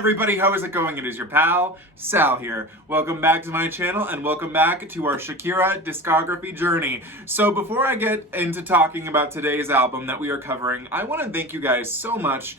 everybody, how is it going? It is your pal, Sal here. Welcome back to my channel and welcome back to our Shakira discography journey. So before I get into talking about today's album that we are covering, I want to thank you guys so much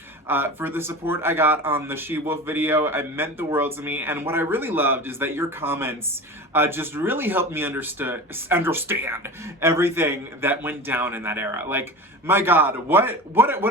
for the support I got on the She Wolf video. It meant the world to me, and what I really loved is that your comments just really helped me understand everything that went down in that era. Like, my God, what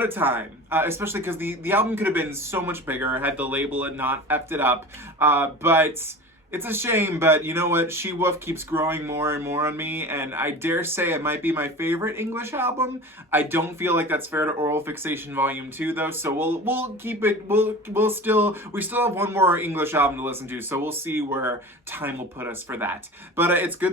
a time! Especially because the album could have been so much bigger had the label had not effed it up. But it's a shame, but you know what? She Wolf keeps growing more and more on me, and I dare say it might be my favorite English album. I don't feel like that's fair to Oral Fixation Volume 2 though, so we'll keep it, we still have one more English album to listen to, so we'll see where time will put us for that. But it's good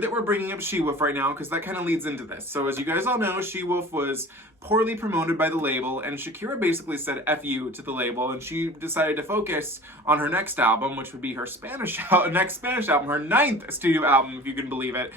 that we're bringing up She Wolf right now, because that kind of leads into this. So as you guys all know, She Wolf was poorly promoted by the label, and Shakira basically said F you to the label, and she decided to focus on her next album, which would be her next Spanish album, her 9th studio album, if you can believe it,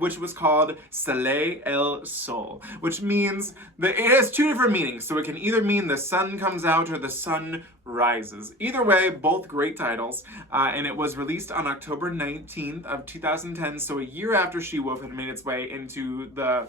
which was called Sale el Sol, which means that it has two different meanings. So it can either mean the sun comes out or the sun rises. Either way, both great titles, and it was released on October 19th of 2010, so a year after She Wolf had made its way into the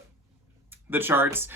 charts.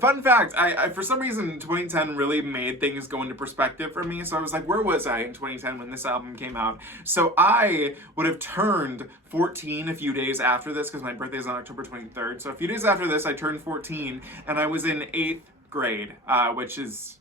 Fun fact, I for some reason 2010 really made things go into perspective for me, so I was like, where was I in 2010 when this album came out? So I would have turned 14 a few days after this, because my birthday is on October 23rd, so a few days after this I turned 14, and I was in 8th grade, which is...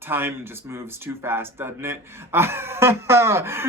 time just moves too fast, doesn't it?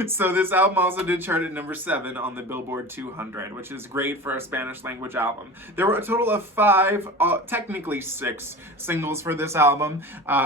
So this album also did chart at number 7 on the Billboard 200, which is great for a Spanish language album. There were a total of 5, technically 6 singles for this album.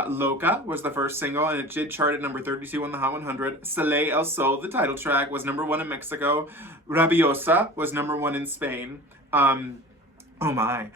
Loca was the first single, and it did chart at number 32 on the Hot 100. Sale el Sol, the title track, was number 1 in Mexico. Rabiosa was number 1 in Spain. Oh my.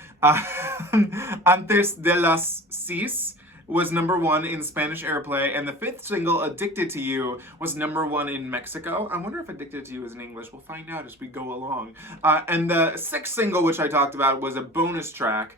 Antes de las Seis was number 1 in Spanish airplay, and the 5th single, Addicted to You, was number 1 in Mexico. I wonder if Addicted to You is in English. We'll find out as we go along. And the 6th single, which I talked about, was a bonus track,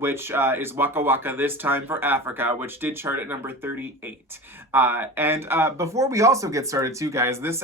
which is Waka Waka, This Time for Africa, which did chart at number 38. And before we also get started too, guys, this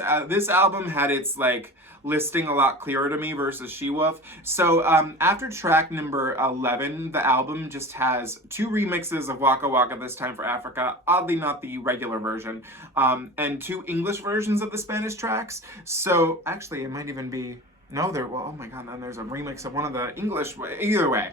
album had its, like, listing a lot clearer to me versus She Wolf. So after track number 11, the album just has 2 remixes of Waka Waka, This Time for Africa, oddly not the regular version, and 2 English versions of the Spanish tracks. So actually it might even be... no, well, oh my God, then there's a remix of one of the English, either way.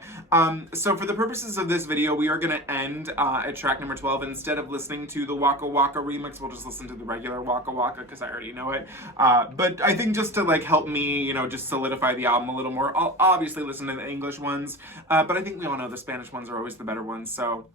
So for the purposes of this video, we are going to end at track number 12. Instead of listening to the Waka Waka remix, we'll just listen to the regular Waka Waka, because I already know it. But I think just to, like, help me, you know, just solidify the album a little more, I'll obviously listen to the English ones, but I think we all know the Spanish ones are always the better ones, so...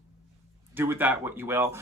do with that what you will.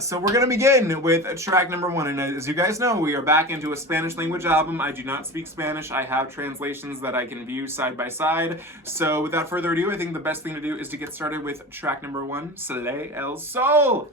So we're going to begin with track number 1, and as you guys know, we are back into a Spanish language album. I do not speak Spanish. I have translations that I can view side by side. So without further ado, I think the best thing to do is to get started with track number 1, Sale el Sol.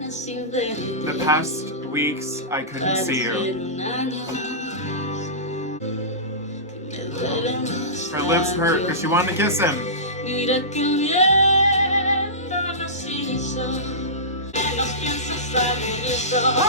The past weeks, I couldn't see you. Her lips hurt because she wanted to kiss him.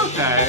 Okay.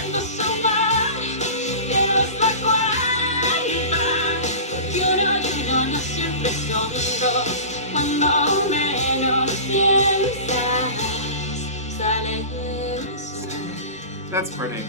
That's pretty.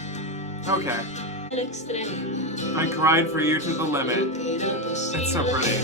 Okay. I cried for you to the limit. It's so pretty.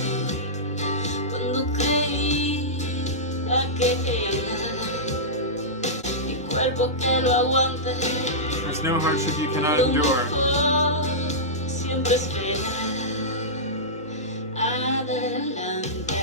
There's no hardship you cannot endure.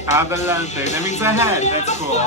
Adelante. That means ahead. That's cool.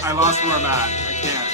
I lost where I'm at. I can't.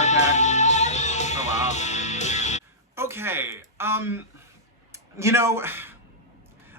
Okay. Oh, wow. Okay. You know,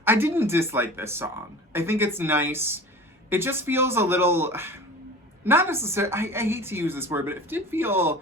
I didn't dislike this song. I think it's nice. it just feels a little, not necessarily, I hate to use this word, but it did feel,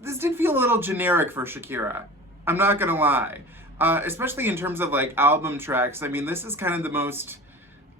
this did feel a little generic for Shakira. I'm not gonna lie. Especially in terms of like album tracks. I mean, this is kind of the most,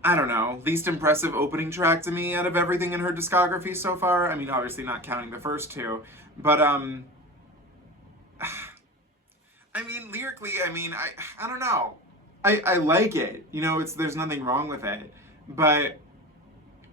I don't know, least impressive opening track to me out of everything in her discography so far. I mean, obviously not counting the first two, but I mean, lyrically, I mean, I don't know. I like it. You know, there's nothing wrong with it. But,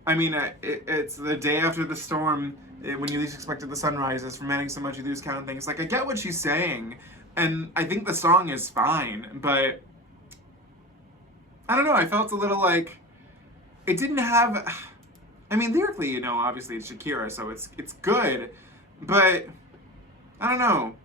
I mean, it's the day after the storm, when you least expected the sun rises, fermenting so much you lose count of things. Like, I get what she's saying, and I think the song is fine, but I don't know, I felt a little like, it didn't have, I mean, lyrically, you know, obviously it's Shakira, so it's good, but I don't know.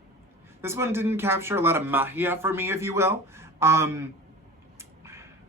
This one didn't capture a lot of magia for me, if you will.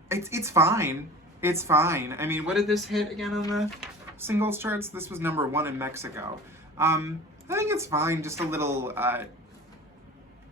It's fine. It's fine. I mean, what did this hit again on the singles charts? This was #1 in Mexico. I think it's fine, just a little, not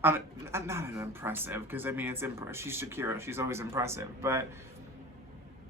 an impressive, because I mean, she's Shakira, she's always impressive, but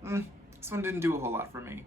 this one didn't do a whole lot for me.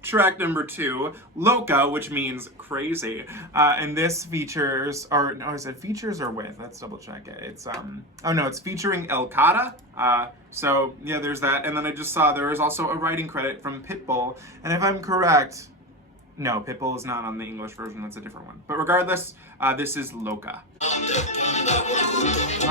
Track #2, Loca, which means crazy, and this features, or no, is it features or with? Let's double check it. It's oh no, it's featuring Cata. So yeah, there's that, and then I just saw there is also a writing credit from Pitbull, and if I'm correct, no, Pitbull is not on the English version, that's a different one. But regardless, this is Loca.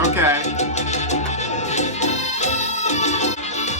Okay.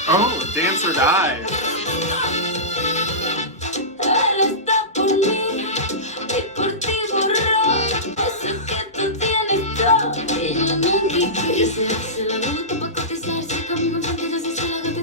Oh, Dance or Die.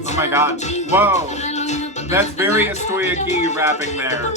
Oh my god. Whoa. That's very Estoy Aquí rapping there.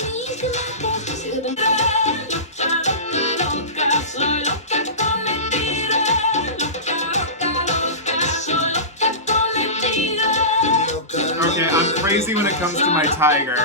Okay, I'm crazy when it comes to my tiger.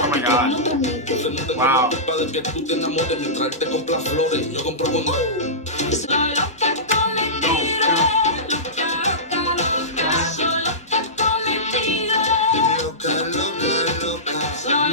Oh my god. Wow.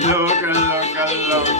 Loca, loca, loca.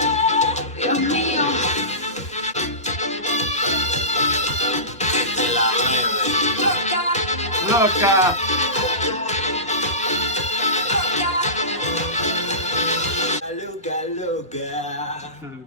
Loca.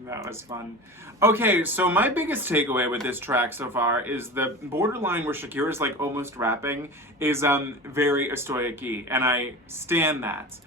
That was fun. Okay, so my biggest takeaway with this track so far is the borderline where Shakira's like almost rapping is very Estoy Aquí, and I stan that.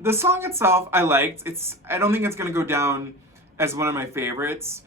The song itself I liked. I don't think it's gonna go down as one of my favorites.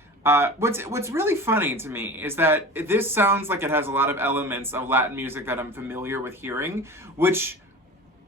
What's really funny to me is that this sounds like it has a lot of elements of Latin music that I'm familiar with hearing, which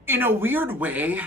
in a weird way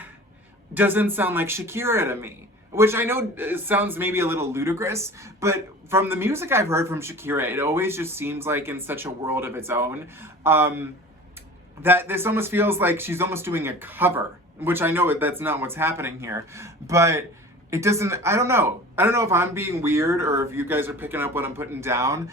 doesn't sound like Shakira to me. Which I know sounds maybe a little ludicrous, but from the music I've heard from Shakira, it always just seems like in such a world of its own, that this almost feels like she's almost doing a cover, which I know that's not what's happening here, but it doesn't, I don't know if I'm being weird or if you guys are picking up what I'm putting down,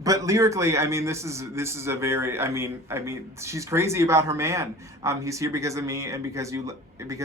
but lyrically, I mean, this is a very, I mean, she's crazy about her man. He's here because of me, and because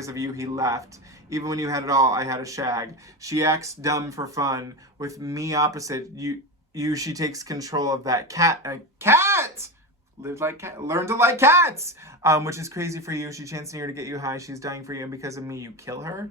of you, he left. Even when you had it all, I had a shag. She acts dumb for fun. With me opposite, she takes control of that cat. Cat! Learn to like cats! Which is crazy for you. She chancing her to get you high. She's dying for you, and because of me, you kill her.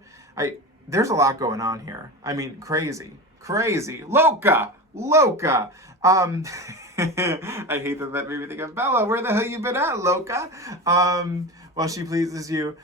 There's a lot going on here. I mean, crazy. Loca! I hate that made me think of Bella. Where the hell you been at, Loca? While she pleases you.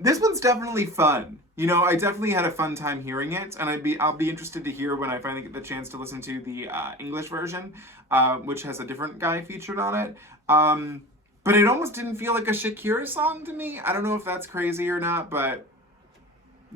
This one's definitely fun. You know, I definitely had a fun time hearing it, and I'll be interested to hear when I finally get the chance to listen to the English version, which has a different guy featured on it. But it almost didn't feel like a Shakira song to me. I don't know if that's crazy or not, but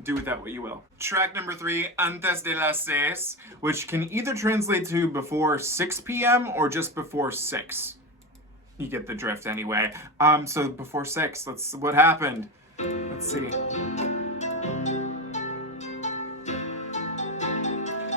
do with that what you will. Track #3, Antes de Las Seis, which can either translate to before 6 p.m. or just before 6. You get the drift anyway. So before 6, what happened? Let's see.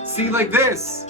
See, like this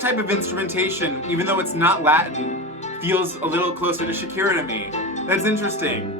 type of instrumentation, even though it's not Latin, feels a little closer to Shakira to me. That's interesting.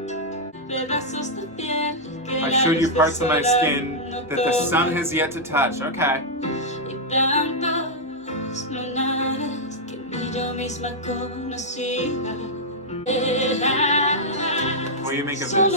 I showed you parts of my skin that the sun has yet to touch. Okay. What do you make of this?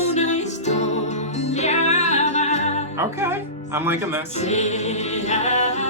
Okay, I'm liking this.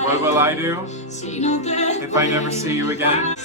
What will I do if I never see you again?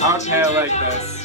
Okay, I like this.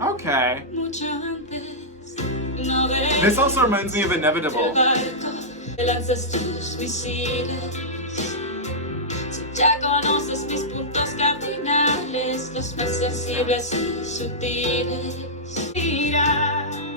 Okay. This also reminds me of Inevitable.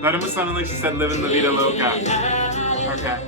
That almost sounded like she said living la vida loca. Okay.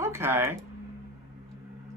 Okay.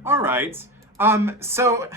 All right. So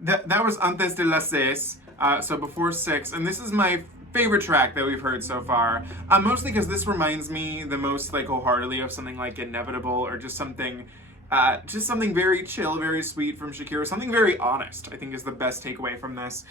that was Antes de las Seis. So before 6, and this is my favorite track that we've heard so far. Mostly because this reminds me the most like wholeheartedly of something like Inevitable, or just something very chill, very sweet from Shakira. Something very honest, I think, is the best takeaway from this.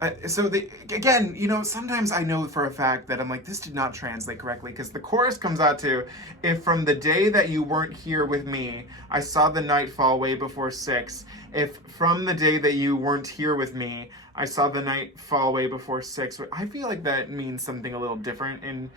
Again, you know, sometimes I know for a fact that I'm like, this did not translate correctly, because the chorus comes out to, if from the day that you weren't here with me, I saw the night fall way before 6. If from the day that you weren't here with me, I saw the night fall way before 6. I feel like that means something a little different in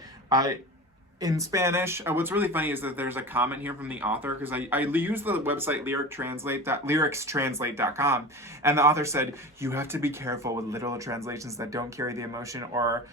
Spanish. What's really funny is that there's a comment here from the author, because I use the website lyricstranslate.com, and the author said, you have to be careful with literal translations that don't carry the emotion or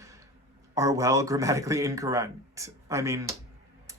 are well grammatically incorrect. I mean,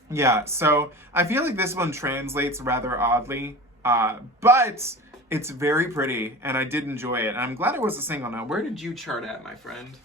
yeah, so I feel like this one translates rather oddly, but it's very pretty, and I did enjoy it, and I'm glad it was a single. Now, where did you chart at, my friend?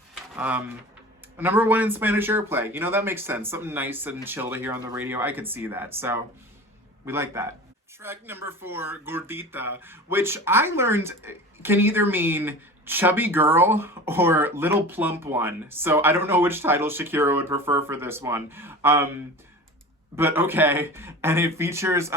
Number 1 in Spanish airplay. You know, that makes sense. Something nice and chill to hear on the radio. I could see that, so we like that. Track number 4, Gordita, which I learned can either mean chubby girl or little plump one. So I don't know which title Shakira would prefer for this one. But okay. And it features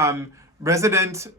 Residente,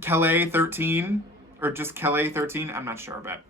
Calle 13, or just Calle 13, I'm not sure, but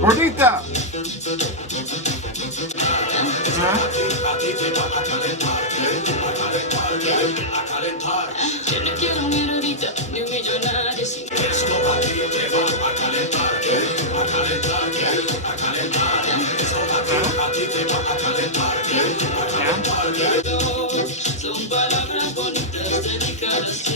Gordita!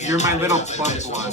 You're my little plump one.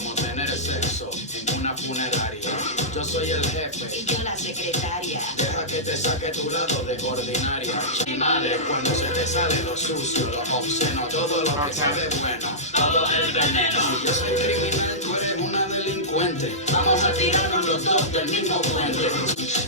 Yo soy el jefe y yo la secretaria. Deja que te saque tu lado de ordinaria. Finales cuando se te sale lo sucio, lo obsceno, todo lo que sabe bueno, todo el veneno. Si yo soy criminal, tú eres una delincuente. Vamos a tirarnos los dos del mismo puente.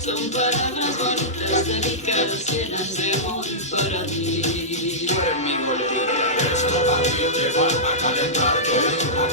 Son palabras bonitas, delicadas, llenas de amor para mí. Tú eres mi gordita. Esto a ti te va a calentar, a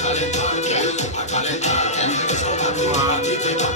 calentar, a calentar. Esto a ti te va a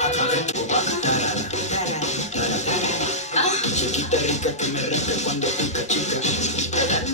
chiquita rica que me rete cuando pica chica.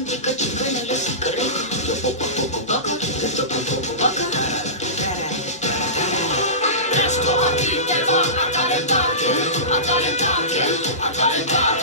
Chica chica en el escarro. Yo poco a poco bajo, te toco poco bajo. Esto a ti te va a calentar, a calentar, a calentar.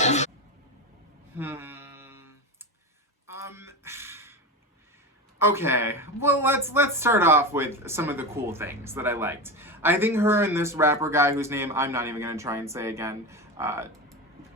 Okay, well, let's start off with some of the cool things that I liked. I think her and this rapper guy, whose name I'm not even going to try and say again,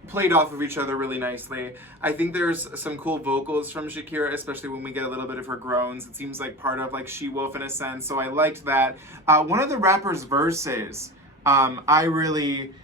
played off of each other really nicely. I think there's some cool vocals from Shakira, especially when we get a little bit of her groans. It seems like part of like She-Wolf in a sense, so I liked that. One of the rapper's verses I really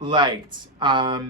liked. Let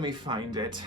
me find it.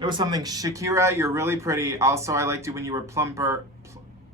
It was something, Shakira, you're really pretty. Also, I liked you when you were plumper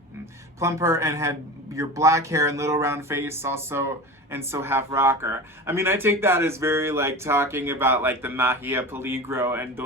and had your black hair and little round face. Also, and so half rocker. I mean, I take that as very like talking about like the magia peligro and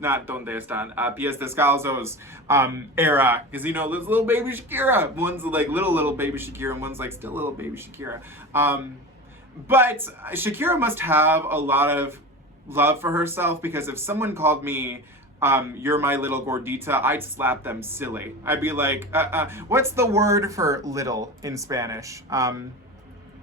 not donde están, pies descalzos era, because you know, this little baby Shakira, one's like little baby Shakira, and one's like still little baby Shakira. But Shakira must have a lot of love for herself, because if someone called me you're my little gordita, I'd slap them silly. I'd be like, what's the word for little in Spanish? What's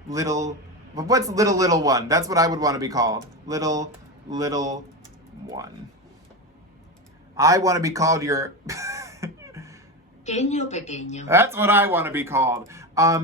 little one? That's what I would want to be called. Little one. I want to be called your... Pequeño. That's what I want to be called.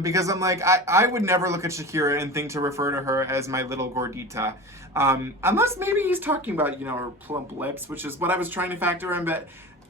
Because I'm like, I would never look at Shakira and think to refer to her as my little gordita. Unless maybe he's talking about, you know, her plump lips, which is what I was trying to factor in, but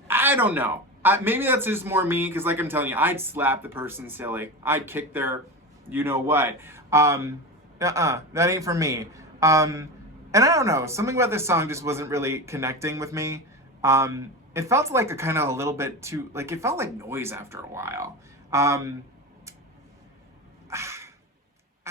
I don't know. Maybe that's just more me, because like I'm telling you, I'd slap the person silly. I'd kick their you-know-what. That ain't for me. And I don't know, something about this song just wasn't really connecting with me. It felt like a kind of a little bit too, like it felt like noise after a while. I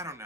don't know.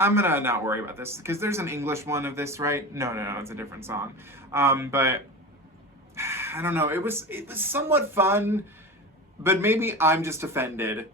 I'm gonna not worry about this, because there's an English one of this, right? No, it's a different song. But I don't know. It was somewhat fun, but maybe I'm just offended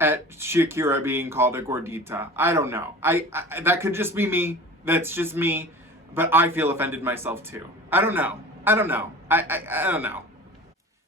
at Shakira being called a gordita. I don't know. I that could just be me. That's just me. But I feel offended myself too. I don't know. I don't know.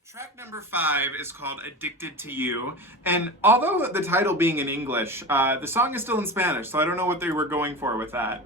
Track number 5 is called Addicted to You, and although the title being in English, the song is still in Spanish, so I don't know what they were going for with that.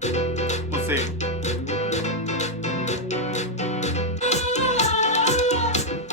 We'll see.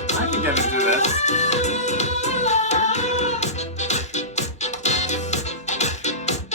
I can get into this.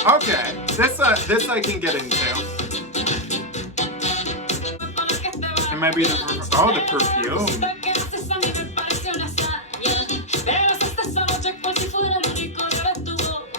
Okay, this I can get into. It might be the perfume.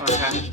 Okay.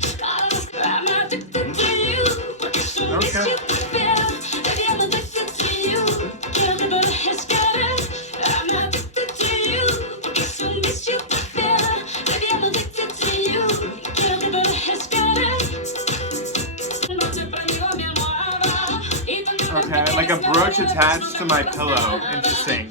Okay, like a brooch attached to my pillow. Interesting.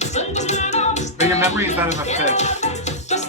But your memory is that of a fish.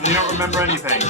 You don't remember anything.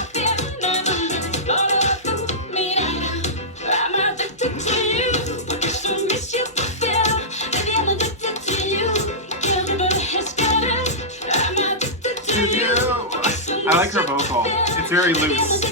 I like her vocal. It's very loose.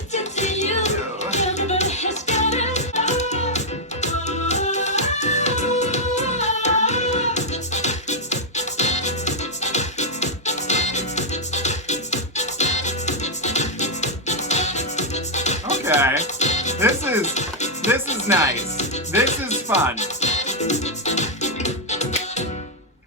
Okay. This is nice. This is fun.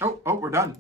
Oh, we're done.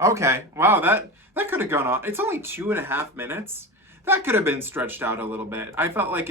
Okay. Wow, that could have gone on. It's only 2.5 minutes. That could have been stretched out a little bit. I felt like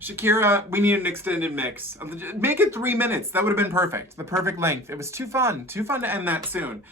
Shakira, we need an extended mix. Make it 3 minutes. That would have been perfect. The perfect length. It was too fun to end that soon.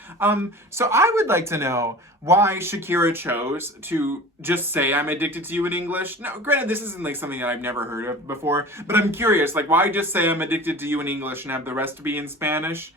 So I would like to know why Shakira chose to just say I'm addicted to you in English. Now, granted, this isn't like something that I've never heard of before, but I'm curious, like, why just say I'm addicted to you in English and have the rest be in Spanish?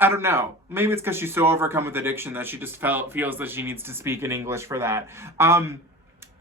I don't know. Maybe it's because she's so overcome with addiction that she just feels that she needs to speak in English for that.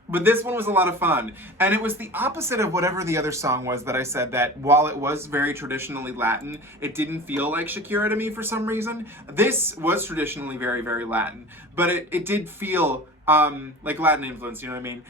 But this one was a lot of fun. And it was the opposite of whatever the other song was that I said that while it was very traditionally Latin, it didn't feel like Shakira to me for some reason. This was traditionally very, very Latin. But it did feel like Latin influence, you know what I mean?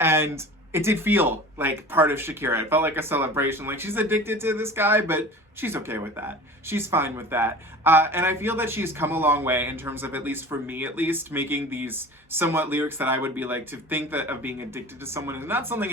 And it did feel like part of Shakira. It felt like a celebration. Like, she's addicted to this guy, but she's okay with that. She's fine with that. And I feel that she's come a long way in terms of, at least for me at least, making these somewhat lyrics that I would be like, to think that of being addicted to someone is not something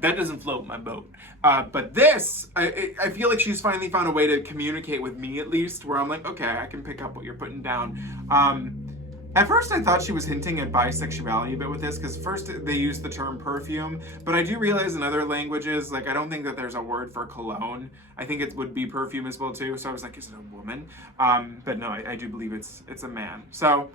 that doesn't float my boat. But this, I feel like she's finally found a way to communicate with me at least, where I'm like, okay, I can pick up what you're putting down. At first I thought she was hinting at bisexuality a bit with this, because first they used the term perfume, but I do realize in other languages, like, I don't think that there's a word for cologne. I think it would be perfume as well too, so I was like, is it a woman? But no, I do believe it's a man. So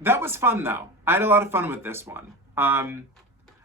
that was fun though. I had a lot of fun with this one.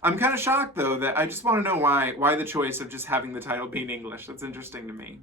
I'm kind of shocked though that I just want to know why the choice of just having the title be in English. That's interesting to me.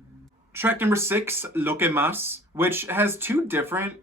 Track number 6, Lo Que Más, which has two different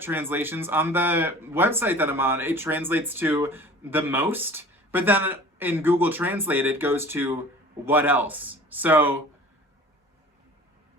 translations. On the website that I'm on, it translates to the most, but then in Google Translate, it goes to what else? So,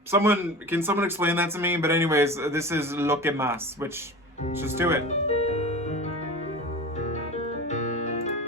can someone explain that to me? But anyways, this is Lo Que Más, which, let's just do it.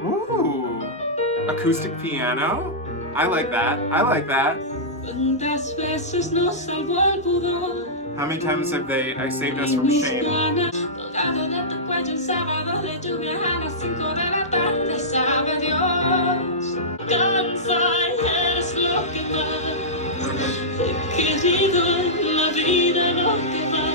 Ooh, acoustic piano? I like that, I like that. How many times have I saved us from shame?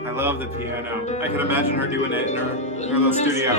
I love the piano. I can imagine her doing it in her little studio.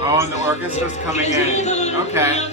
Oh, and the orchestra's coming in. Okay.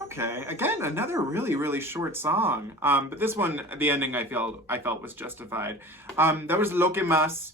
Okay, again, another really, really short song. But this one, the ending I felt was justified. That was Lo Que Más,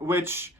which,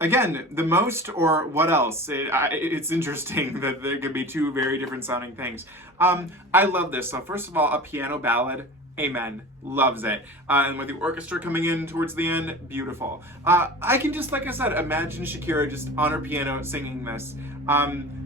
again, the most or what else? It's interesting that there could be two very different sounding things. I love this. So first of all, a piano ballad. Amen. Loves it. And with the orchestra coming in towards the end, beautiful. I can just, like I said, imagine Shakira just on her piano singing this.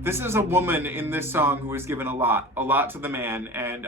This is a woman in this song who was given a lot to the man, and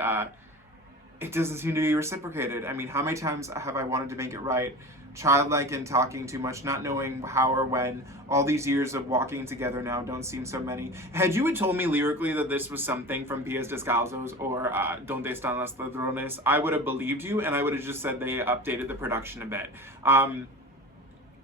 it doesn't seem to be reciprocated. I mean, how many times have I wanted to make it right? Childlike and talking too much, not knowing how or when. All these years of walking together now don't seem so many. Had you told me lyrically that this was something from Pies Descalzos or Donde Están Los Ladrones, I would have believed you, and I would have just said they updated the production a bit.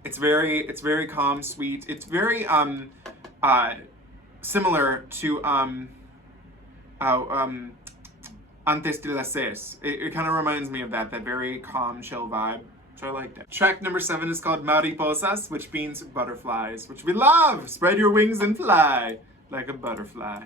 It's very calm, sweet. It's very similar to Antes de Las Seis. It kind of reminds me of that very calm, chill vibe. So I liked it. Track number 7 is called Mariposas, which means butterflies, which we love. Spread your wings and fly like a butterfly.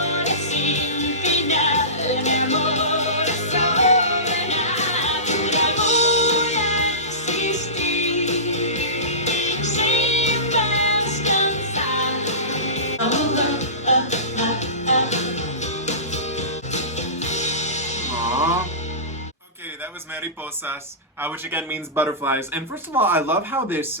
Mariposas, which again means butterflies. And first of all, I love how this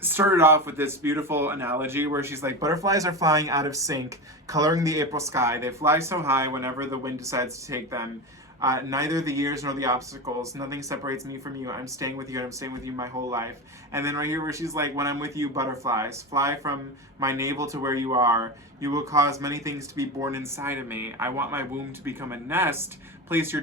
started off with this beautiful analogy where she's like, butterflies are flying out of sync, coloring the April sky. They fly so high whenever the wind decides to take them. Neither the years nor the obstacles, nothing separates me from you. I'm staying with you, and I'm staying with you my whole life. And then right here where she's like, when I'm with you, butterflies fly from my navel to where you are. You will cause many things to be born inside of me. I want my womb to become a nest. Place your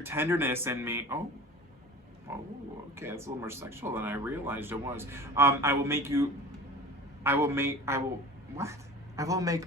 tenderness in me. Oh, okay, that's a little more sexual than I realized it was. I will make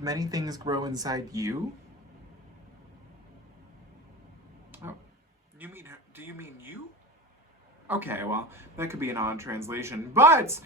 many things grow inside you. Oh, do you mean you? Okay, well, that could be an odd translation. But,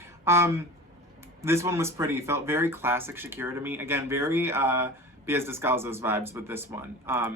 this one was pretty. Felt very classic Shakira to me. Again, very, Pies Descalzos vibes with this one. I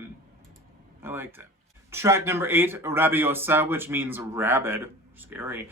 liked it. Track number 8, Rabiosa, which means rabid. scary,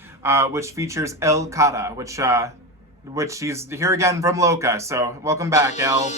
which features El Cata, which she's here again from Loca. So welcome back, El.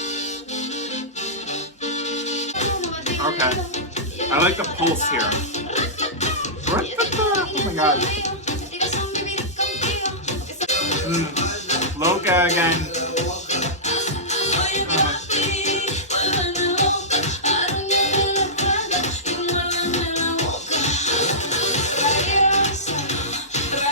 Okay, I like the pulse here. Oh my god. Loca again.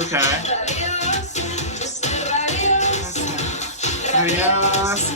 Okay. Yes.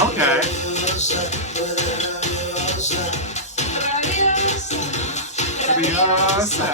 Okay. Rabiosa.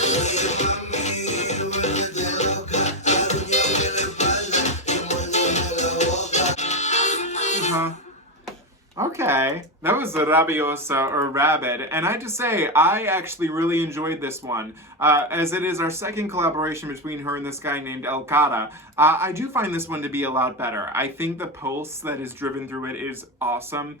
Okay, that was a Rabiosa or Rabid, and I have to say, I actually really enjoyed this one, as it is our second collaboration between her and this guy named El Cata. I do find this one to be a lot better. I think the pulse that is driven through it is awesome,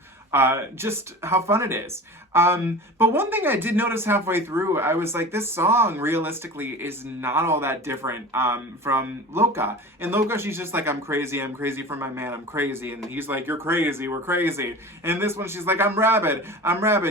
just how fun it is. But one thing I did notice halfway through, I was like, this song, realistically, is not all that different from Loca. In Loca, she's just like, I'm crazy for my man, I'm crazy. And he's like, you're crazy, we're crazy. And this one, she's like, I'm rabid,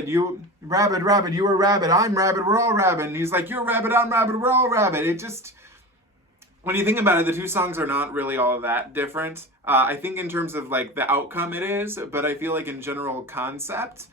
you, rabid, you are rabid, I'm rabid, we're all rabid. And he's like, you're rabid, I'm rabid, we're all rabid. It just, when you think about it, the two songs are not really all that different. I think in terms of like the outcome it is, but I feel like in general concept,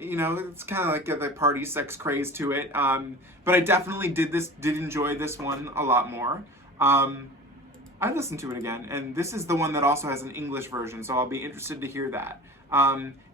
you know, it's kind of like the party sex craze to it. But I definitely did enjoy this one a lot more. I listened to it again, and this is the one that also has an English version, so I'll be interested to hear that.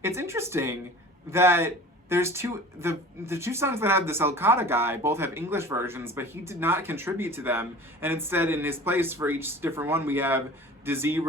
It's interesting that there's the two songs that have this El Cata guy both have English versions, but he did not contribute to them, and instead in his place for each different one we have Dizzee,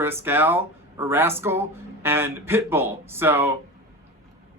Rascal, and Pitbull. So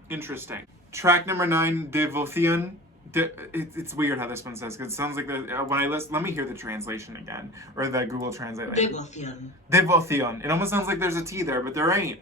interesting. Track number 9, Devoción. It's weird how this one says, because it sounds like when I listen, let me hear the translation again, or the Google Translate. Devoción. Devoción. It almost sounds like there's a T there, but there ain't.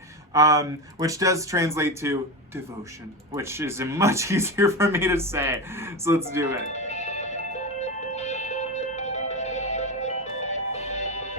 Which does translate to devotion, which is much easier for me to say. So let's do it.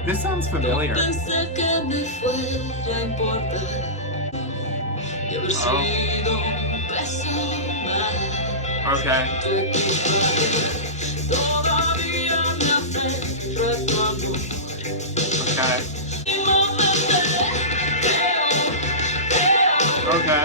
This sounds familiar. Okay. Okay. Okay.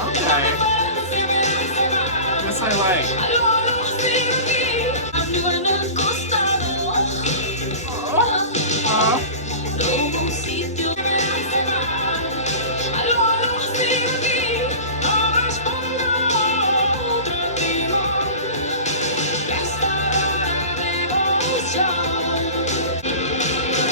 Okay. This I like.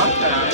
Okay.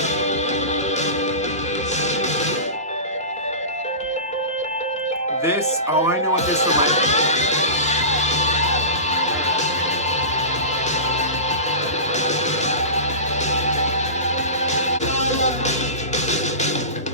This, oh, I know what this reminds me of.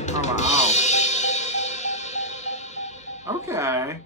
Oh, wow. Okay.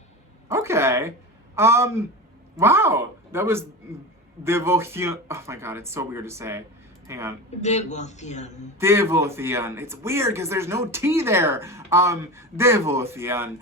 Okay. Wow. That was Devoción. Oh my god, it's so weird to say. Hang on. Devoción. Devoción. It's weird because there's no T there. Devoción.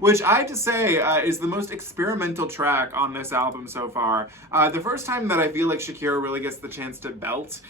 Which I have to say is the most experimental track on this album so far. The first time that I feel like Shakira really gets the chance to belt.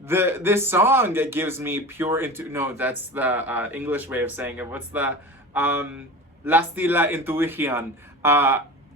This song gives me pure no, that's the English way of saying it. What's the La intuición.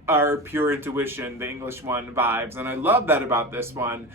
Our pure intuition, the English one, vibes, and I love that about this one.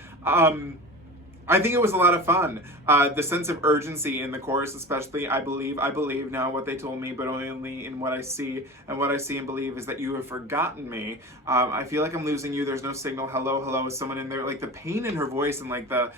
I think it was a lot of fun. The sense of urgency in the chorus, especially, I believe now what they told me, but only in what I see, and what I see and believe is that you have forgotten me. I feel like I'm losing you. There's no signal. Hello, hello, is someone in there? Like the pain in her voice and like the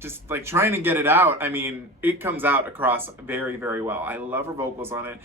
just like trying to get it out. I mean, it comes out across very, very well. I love her vocals on it.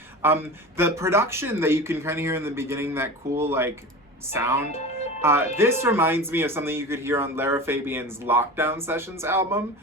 The production that you can kind of hear in the beginning, that cool like sound. This reminds me of something you could hear on Lara Fabian's Lockdown Sessions album,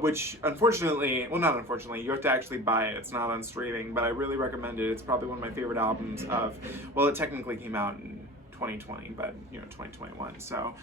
which unfortunately, well not unfortunately, you have to actually buy it. It's not on streaming, but I really recommend it. It's probably one of my favorite albums of, well, it technically came out in 2020, but, you know, 2021. So,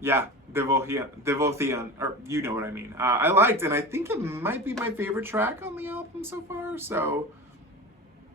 yeah, Devoción, or you know what I mean. I liked, and I think it might be my favorite track on the album so far, so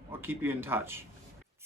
I'll keep you in touch.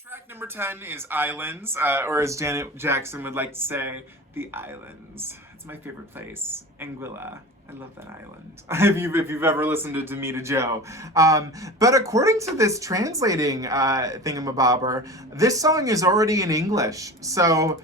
Track number 10 is Islands, or as Janet Jackson would like to say, the Islands. It's my favorite place, Anguilla. I love that island. if you've ever listened to Demita Joe. But according to this translating thingamabobber, this song is already in English. So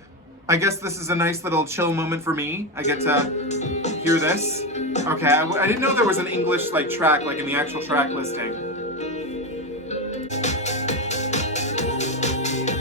I guess this is a nice little chill moment for me. I get to hear this. Okay, I didn't know there was an English like track, like in the actual track listing.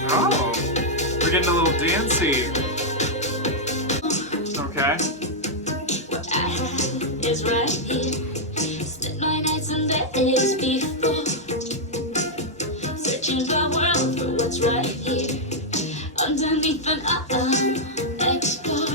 Oh, we're getting a little dancey. Okay. What I have is right here. Spent my nights and days before, searching the world for what's right here. Underneath an explore.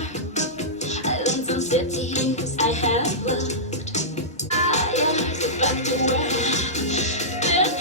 Islands and cities I have loved. I am back to where I've been.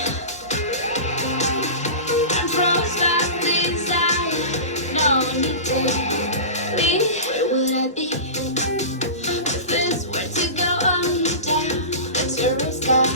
I'm frozen. Where would I be if this were to go on down the tourist guide?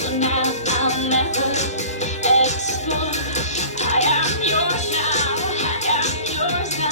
So now I'll never explore. I am yours now,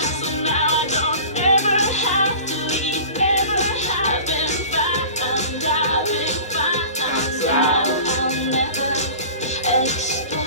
so now I don't ever have to leave, ever have been found, I've been found, now I'll never explore.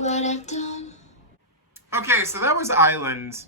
What I've done. Okay, so that was Islands.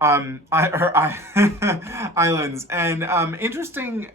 Islands, and interesting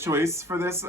choice for this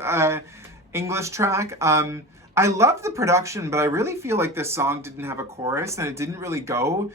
English track. I love the production, but I really feel like this song didn't have a chorus, and it didn't really go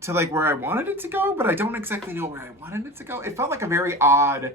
to like where I wanted it to go. But I don't exactly know where I wanted it to go. It felt like a very odd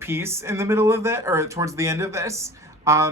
piece in the middle of it, or towards the end of this. I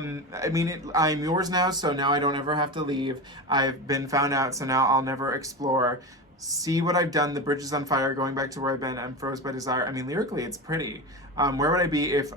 mean, I'm yours now, so now I don't ever have to leave. I've been found out, so now I'll never explore. See what I've done, the bridge is on fire, going back to where I've been, I'm froze by desire. I mean, lyrically, it's pretty. Where would I be if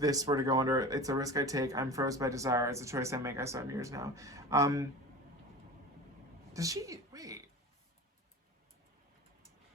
this were to go under, it's a risk I take, I'm froze by desire, it's a choice I make, I saw I'm yours now. Does she, wait.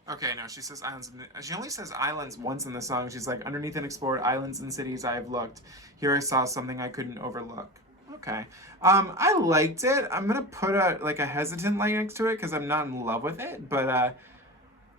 Okay, no, she says islands. She only says islands once in the song. She's like, underneath and explored, islands and cities I have looked. Here I saw something I couldn't overlook. Okay. I liked it. I'm gonna put a hesitant light next to it because I'm not in love with it, but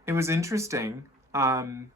it was interesting. Okay.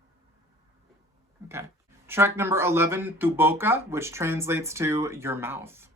Track number 11, Tu Boca, which translates to your mouth.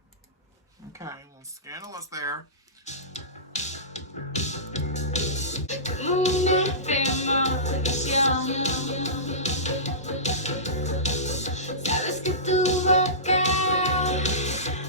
Okay, a little scandalous there. Sabes que tu boca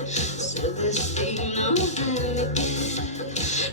su destino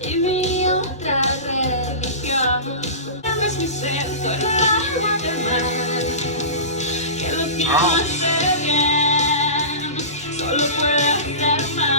y mi otra religión. Sabes mi ser, tu hermano de mar, que lo que no hace bien solo puede hacer mal.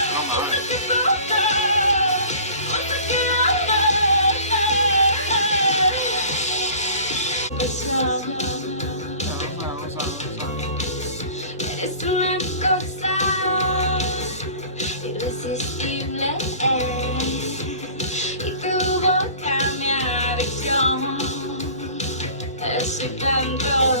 you can go.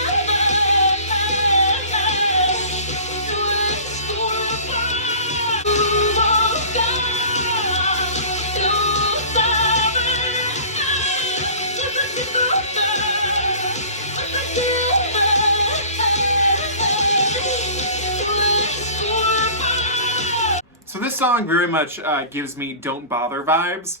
So this song very much gives me Don't Bother vibes,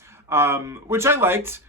which I liked.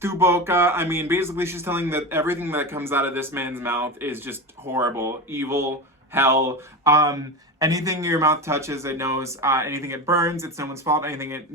Through Boca, I mean, basically she's telling that everything that comes out of this man's mouth is just horrible, evil, hell. Anything your mouth touches, it knows. Anything it burns, it's no one's fault. Anything it,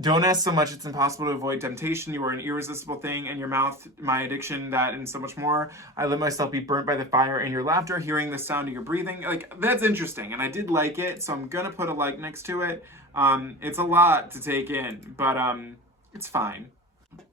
don't ask so much, it's impossible to avoid temptation. You are an irresistible thing, and your mouth, my addiction, that, and so much more. I let myself be burnt by the fire in your laughter, hearing the sound of your breathing. Like, that's interesting, and I did like it, so I'm gonna put a like next to it. It's a lot to take in, but it's fine.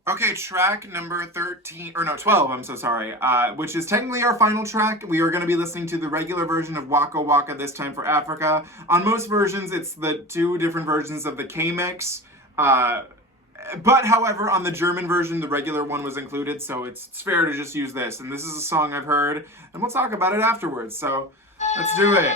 Okay, track number 12, I'm so sorry, which is technically our final track. We are going to be listening to the regular version of Waka Waka, this time for Africa. On most versions, it's the two different versions of the K-Mix, but however, on the German version, the regular one was included, so it's fair to just use this. And this is a song I've heard, and we'll talk about it afterwards, so let's do it.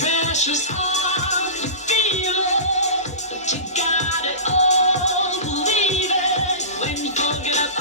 Precious heart, you feel it, but you got it all, believe it, when you forget it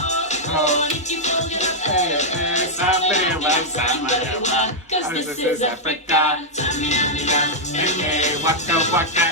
all, if you forget it cause this is Africa, Waka Waka,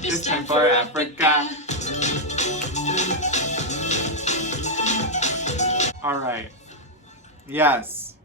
this time for Africa. All right. Yes.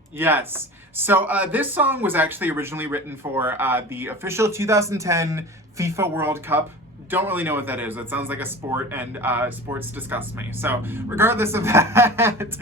So this song was actually originally written for the official 2010 FIFA World Cup. Don't really know what that is. It sounds like a sport, and sports disgust me. So regardless of that,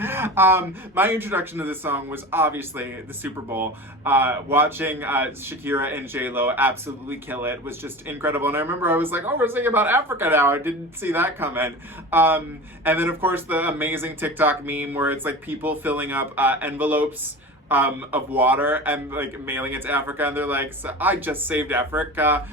my introduction to this song was obviously the Super Bowl. Watching Shakira and J-Lo absolutely kill it was just incredible. And I remember I was like, oh, we're singing about Africa now. I didn't see that coming. And then, of course, the amazing TikTok meme where it's like people filling up envelopes of water and like mailing it to Africa. And they're like, so I just saved Africa.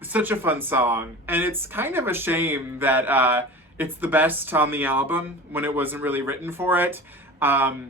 Such a fun song, and it's kind of a shame that it's the best on the album when it wasn't really written for it. I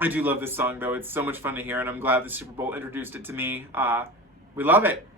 do love this song though. It's so much fun to hear, and I'm glad the Super Bowl introduced it to me. We love it.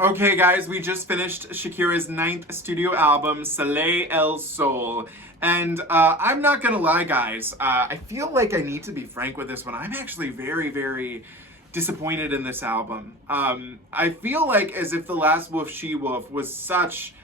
Okay guys, we just finished Shakira's 9th studio album, Soleil El Sol. And I'm not gonna lie guys, I feel like I need to be frank with this one. I'm actually very, very disappointed in this album. I feel like as if The Last Wolf, She Wolf was such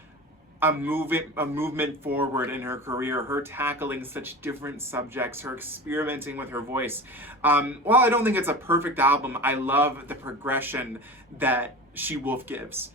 a movement forward in her career, her tackling such different subjects, her experimenting with her voice. While I don't think it's a perfect album, I love the progression that She Wolf gives.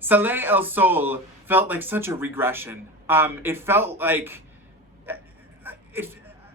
Soleil El Sol felt like such a regression. It felt like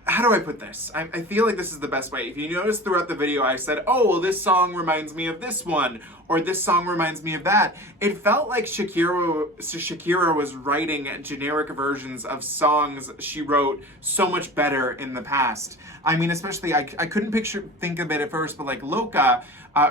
how do I put this? I feel like this is the best way. If you notice throughout the video, I said, oh, well, this song reminds me of this one, or this song reminds me of that. It felt like Shakira was writing generic versions of songs she wrote so much better in the past. I mean, especially, I couldn't think of it at first, but like Loca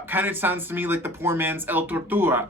kind of sounds to me like the poor man's El Tortura.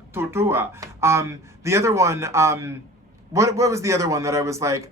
The other one, what was the other one that I was like,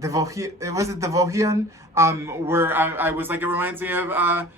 Devoción, was it Devoción? Where I was like, it reminds me of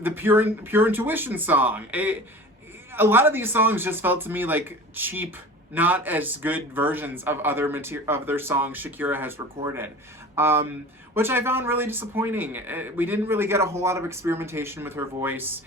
the Pure Intuition song. A lot of these songs just felt to me like cheap, not as good versions of other songs Shakira has recorded, which I found really disappointing. We didn't really get a whole lot of experimentation with her voice.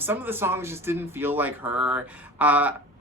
Some of the songs just didn't feel like her.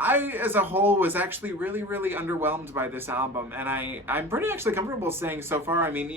I, as a whole, was actually really, really underwhelmed by this album, and I'm pretty actually comfortable saying so far, I mean,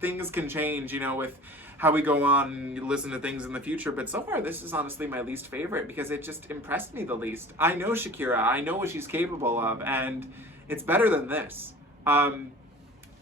things can change, with how we go on and listen to things in the future, but so far this is honestly my least favorite because it just impressed me the least. I know Shakira, I know what she's capable of, and it's better than this. And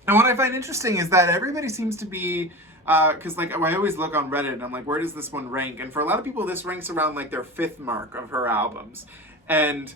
what I find interesting is that everybody seems to be, because like I always look on Reddit and I'm like, where does this one rank? And for a lot of people, this ranks around like their 5th mark of her albums. And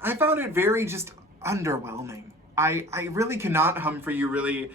I found it very just underwhelming. I really cannot hum for you really.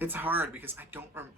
it's hard because I don't remember.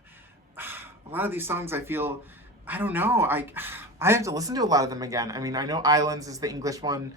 A lot of these songs I feel, I don't know, I have to listen to a lot of them again. I mean, I know Islands is the English one.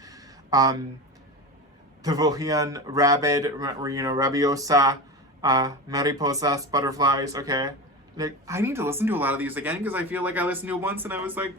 Devoción, Rabid, Rabiosa, Mariposas, Butterflies, okay? Like, I need to listen to a lot of these again because I feel like I listened to it once and I was like,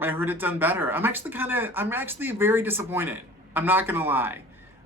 I heard it done better. I'm actually very disappointed. I'm not gonna lie.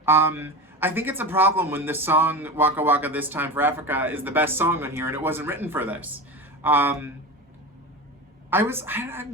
I think it's a problem when the song Waka Waka This Time for Africa is the best song on here and it wasn't written for this. I'm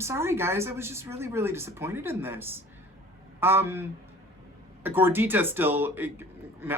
sorry guys, I was just really, really disappointed in this. Gordita still,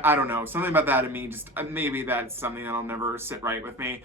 I don't know, something about that in me, just maybe that's something that'll never sit right with me.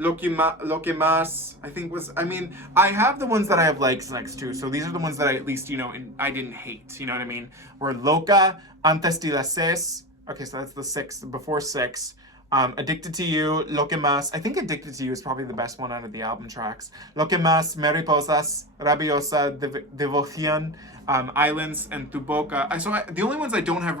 Lo Que Más, I think was, I mean, I have the ones that I have likes next to, so these are the ones that I at least, I didn't hate, you know what I mean? Were Loca, Antes de Las Seis, okay, so that's the 6, before 6. Addicted to You, Lo Que Más. I think Addicted to You is probably the best one out of the album tracks. Lo Que Más, Mariposas, Rabiosa, Devoción, Islands, and Tu Boca. The only ones I don't have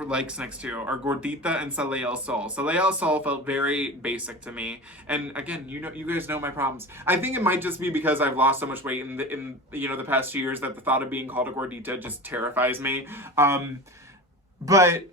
likes next to are Gordita and Sale El Sol. Sale El Sol felt very basic to me. And again, you guys know my problems. I think it might just be because I've lost so much weight in the past 2 years that the thought of being called a Gordita just terrifies me. But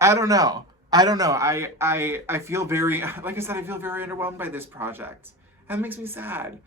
I don't know. I feel very, like I said, I feel very underwhelmed by this project. That makes me sad.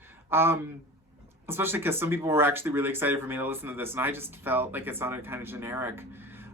Especially because some people were actually really excited for me to listen to this, and I just felt like it sounded kind of generic.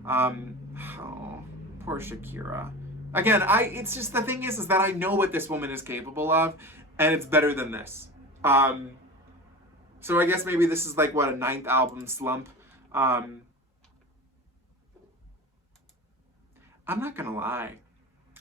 Oh, poor Shakira. Again, it's just, the thing is that I know what this woman is capable of, and it's better than this. So I guess maybe this is like, what, a 9th album slump. I'm not gonna lie.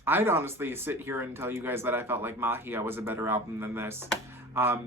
I'd honestly sit here and tell you guys that I felt like Mahia was a better album than this. I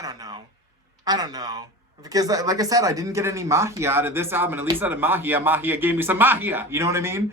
don't know. Because, like I said, I didn't get any Mahia out of this album. At least out of Mahia, Mahia gave me some Mahia. You know what I mean?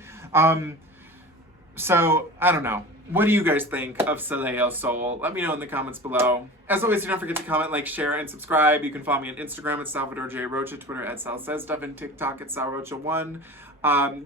So, I don't know. What do you guys think of Sale El Sol? Let me know in the comments below. As always, don't forget to comment, like, share, and subscribe. You can follow me on Instagram at Salvador J. Rocha, Twitter at Sal Says Stuff, and TikTok at SalRocha1.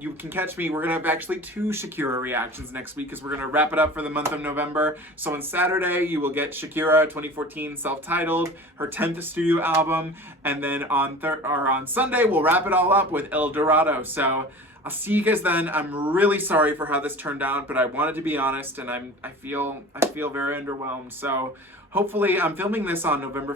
You can catch me. We're going to have actually 2 Shakira reactions next week because we're going to wrap it up for the month of November. So on Saturday, you will get Shakira 2014 self-titled, her 10th studio album. And then on Sunday, we'll wrap it all up with El Dorado. So I'll see you guys then. I'm really sorry for how this turned out, but I wanted to be honest, and I feel very underwhelmed. So hopefully, I'm filming this on November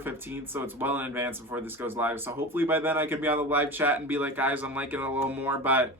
15th, so it's well in advance before this goes live. So hopefully by then I can be on the live chat and be like, guys, I'm liking it a little more, but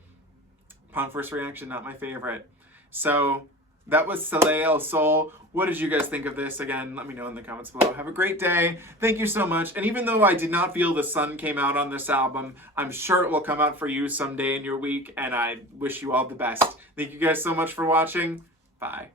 upon first reaction, not my favorite. So that was Sale El Sol. What did you guys think of this? Again, let me know in the comments below. Have a great day. Thank you so much. And even though I did not feel the sun came out on this album, I'm sure it will come out for you someday in your week, and I wish you all the best. Thank you guys so much for watching. Bye.